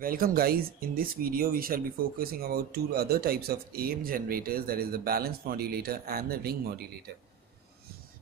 Welcome guys, in this video we shall be focusing about two other types of AM generators, that is the balanced modulator and the ring modulator.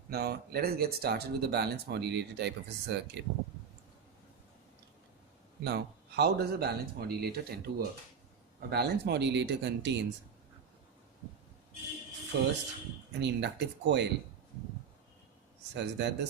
Now let us get started with the balanced modulator type of a circuit. Now how does a balanced modulator tend to work? A balanced modulator contains first an inductive coil such that the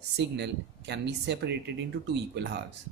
signal can be separated into two equal halves.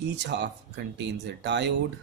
Each half contains a diode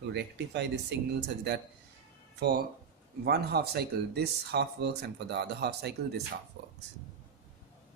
to rectify the signal such that for one half cycle this half works and for the other half cycle this half works,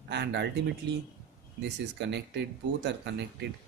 and ultimately this is connected, both are connected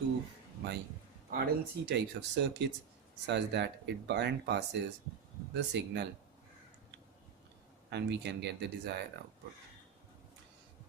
to my RLC types of circuits such that it band passes the signal and we can get the desired output.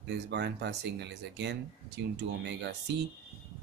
This band pass signal is again tuned to omega C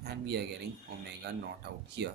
and we are getting omega naught out here.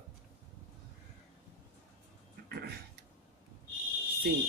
Say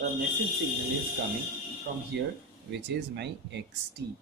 a message signal is coming from here, which is my xt,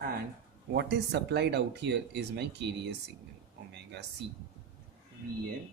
and what is supplied out here is my KDS signal omega C, Vn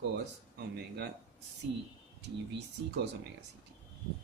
cos omega Ct, Vc cos omega Ct.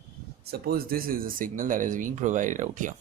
Suppose this is the signal that is being provided out here.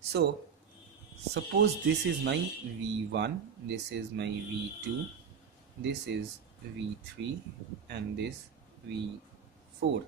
So suppose this is my V1, this is my V2, this is V3 and this V4.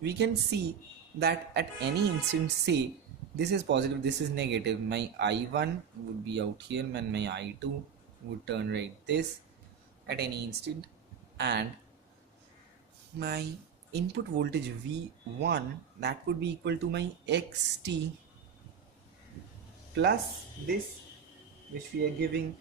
We can see that at any instant, say this is positive, this is negative, my I1 would be out here and my I2 would turn right this at any instant, and my input voltage V1 that would be equal to my xt plus this, which we are giving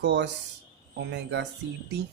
cos omega Ct,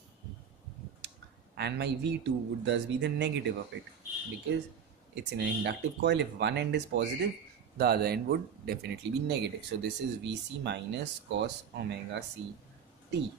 and my V2 would thus be the negative of it, because it's in an inductive coil. If one end is positive, the other end would definitely be negative. So this is Vc minus cos omega Ct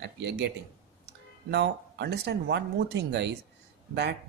that we are getting. Now understand one more thing guys, that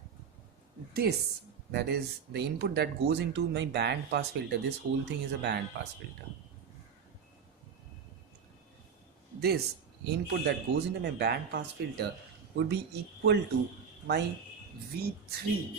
this, that is the input that goes into my band pass filter, this whole thing is a band pass filter. This input that goes into my band pass filter would be equal to my V3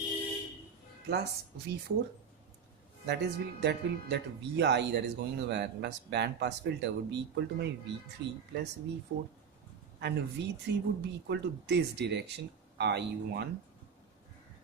plus V4. That Vi that is going to band pass filter would be equal to my V3 plus V4, and V3 would be equal to this direction I1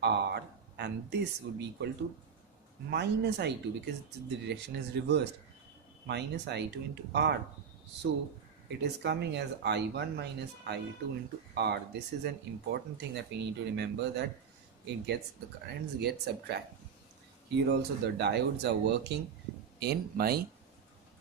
R, and this would be equal to minus I2 because the direction is reversed, minus I2 into R. So it is coming as I1 minus I2 into R. This is an important thing that we need to remember, that the currents get subtracted. Here also the diodes are working in my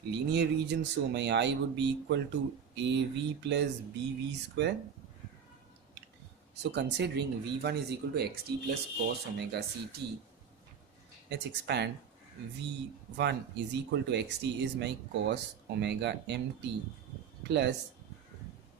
linear region, so my I would be equal to AV plus BV square. So considering V1 is equal to xt plus cos omega Ct, let's expand. V1 is equal to xt is my cos omega mt plus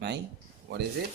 my, what is it,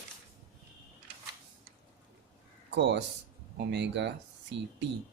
cos omega Ct,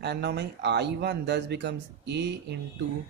and now my I1 thus becomes A into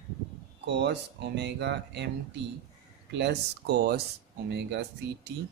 cos omega mt plus cos omega Ct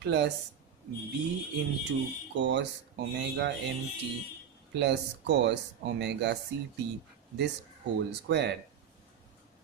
plus B into cos omega mt plus cos omega Ct, this whole squared,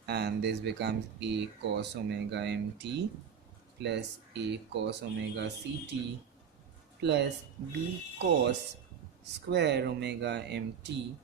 and this becomes A cos omega mt plus A cos omega Ct plus B cos square omega mt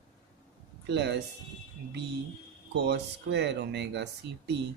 plus B cos square omega Ct,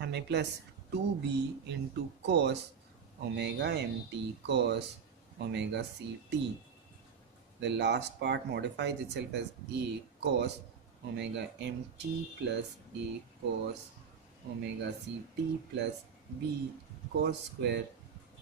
and my plus 2B into cos omega mt cos omega Ct. The last part modifies itself as A cos omega mt plus A cos omega Ct plus B cos square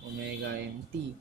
omega mt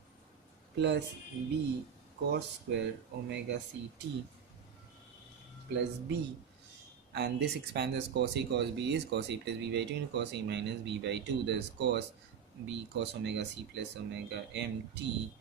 plus B cos square omega Ct plus B, and this expands as cos A cos B is cos A plus B by 2 into cos A minus B by 2. Thus cos B cos omega C plus omega mt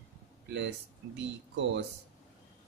plus B cos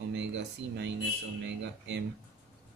omega c minus omega m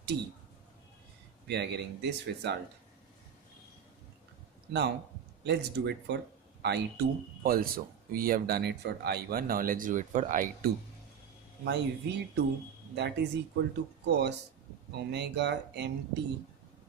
t. We are getting this result. Now let's do it for I2 also. We have done it for I1. Now let's do it for I2. My V2, that is equal to cos omega mt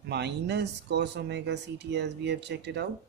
minus cos omega ct, as we have checked it out,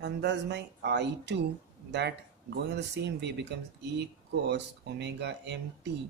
and thus my I2, that going on the same way, becomes a cos omega mt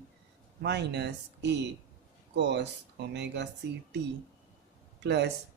minus a cos omega ct plus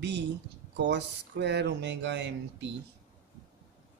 b cos square omega mt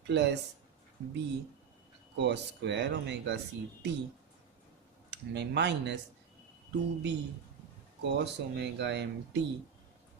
plus b cos square omega ct minus 2b cos omega mt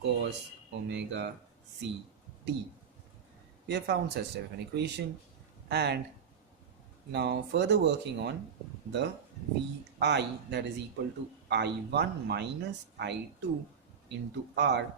cos omega ct. We have found such type of an equation, and now further working on the Vi, that is equal to I1 minus I2 into R.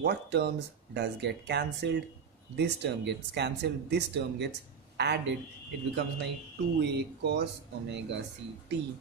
What terms does get cancelled? This term gets cancelled, this term gets added. It becomes my 2a cos omega ct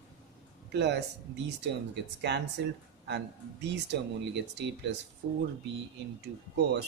plus these terms gets cancelled, and these term only gets stayed, plus 4b into cos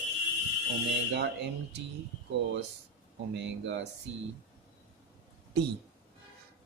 omega mt cos omega ct.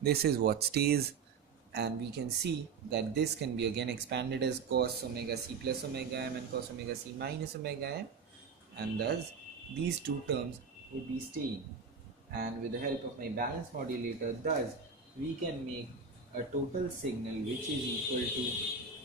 This is what stays, and we can see that this can be again expanded as cos omega c plus omega m and cos omega c minus omega m, and thus these two terms would be staying. And with the help of my balance modulator, thus we can make a total signal which is equal to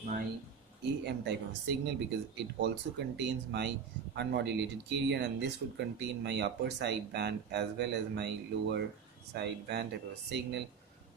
my AM type of signal, because it also contains my unmodulated carrier, and this would contain my upper sideband as well as my lower sideband type of signal.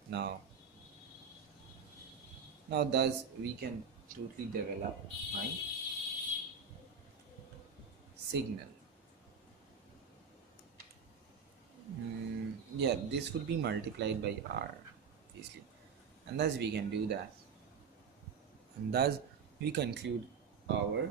Now thus we can totally develop my signal. Yeah, this would be multiplied by R obviously, and thus we can do that, and thus we conclude our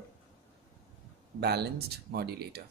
balanced modulator.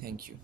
Thank you.